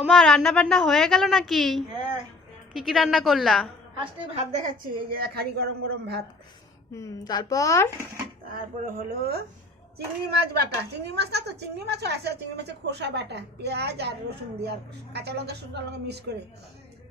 ওমা রান্না বান্না হয়ে গেল নাকি? হ্যাঁ। কি রান্না করলা? ফার্স্টে ভাত দেখাচ্ছি, এই যে এক হাঁড়ি গরম গরম ভাত। তারপরে হলো চিংড়ি মাছ বাটা। চিংড়ি মাছ না তো, চিংড়ি মাছও আছে, চিংড়ি মাছের খোসা বাটা, পেঁয়াজ আর রসুন দিয়ে আর কাঁচা লঙ্কা শুকনো লঙ্কা মিক্স করে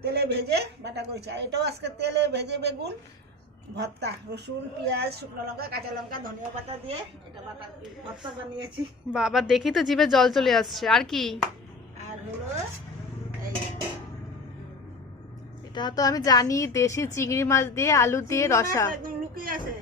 তেলে ভেজে বাটা করেছি। আর এটাও আজকে তেলে ভেজে বেগুন ভর্তা, রসুন পেঁয়াজ শুকনো লঙ্কা কাঁচা লঙ্কা ধনিয়া পাতা দিয়ে এটা বাটা ভর্তা বানিয়েছি। বাবা দেখি তো জিভে জল চলে আসছে। আর কি? আর হলো এই এটা তো আমি জানি, দেশি চিংড়ি মাছ দিয়ে আলু দিয়ে রসা। একদম লুকিয়ে আছে।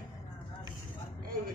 এই যে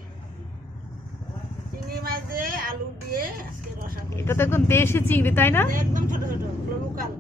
চিংড়ি মাছ দিয়ে আলু দিয়ে আজকে রসা করেছি। এটা তো একদম দেশি চিংড়ি, তাই না? একদম ছোট ছোট লোকাল।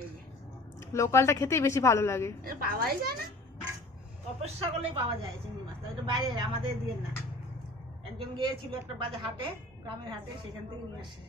এই যে লোকালটা খেতেই বেশি ভালো লাগে। এটা পাওয়াই যায় না, তপস্যা করলেই পাওয়া যায় চিংড়ি মাছ। এটা বাইরে আমাদের দিয়ে না, একজন গিয়েছিল একটা বাজে হাটে, গ্রামের হাটে, সেখান থেকে নিয়ে আসে।